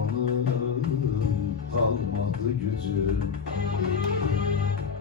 Dermanım kalmadı gücüm,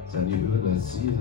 seni ölesiye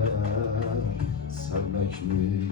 sevmek mi?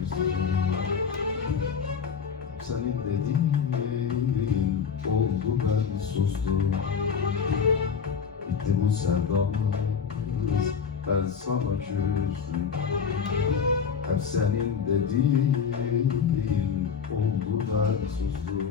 Senin dediğin oldu, ben sustum. Bitti bu sevdamız, ben sana küstüm. Hep senin dediğin oldu, ben sustum.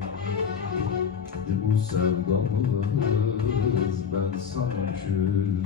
Bitti bu sevdamız, ben sana küstüm.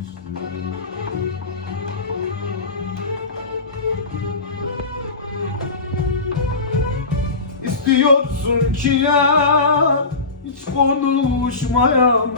İstiyorsun ki ya hiç konuşmayam,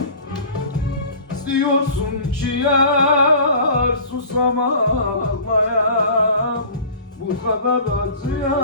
İstiyorsun ki yar susamayam. Bu kadar acıya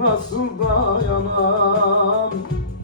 nasıl dayanam?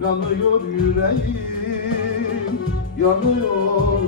Yanıyor yüreğim, yanıyor.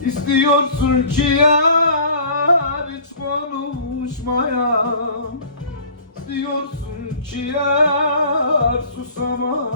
İstiyorsun ki yar hiç konuşmayam, İstiyorsun ki yar susamayam.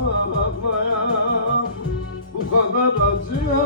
Bu kadar acıya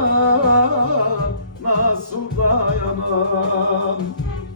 nasıl dayanam?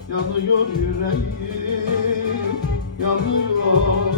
Yanıyor yüreğim, yanıyor.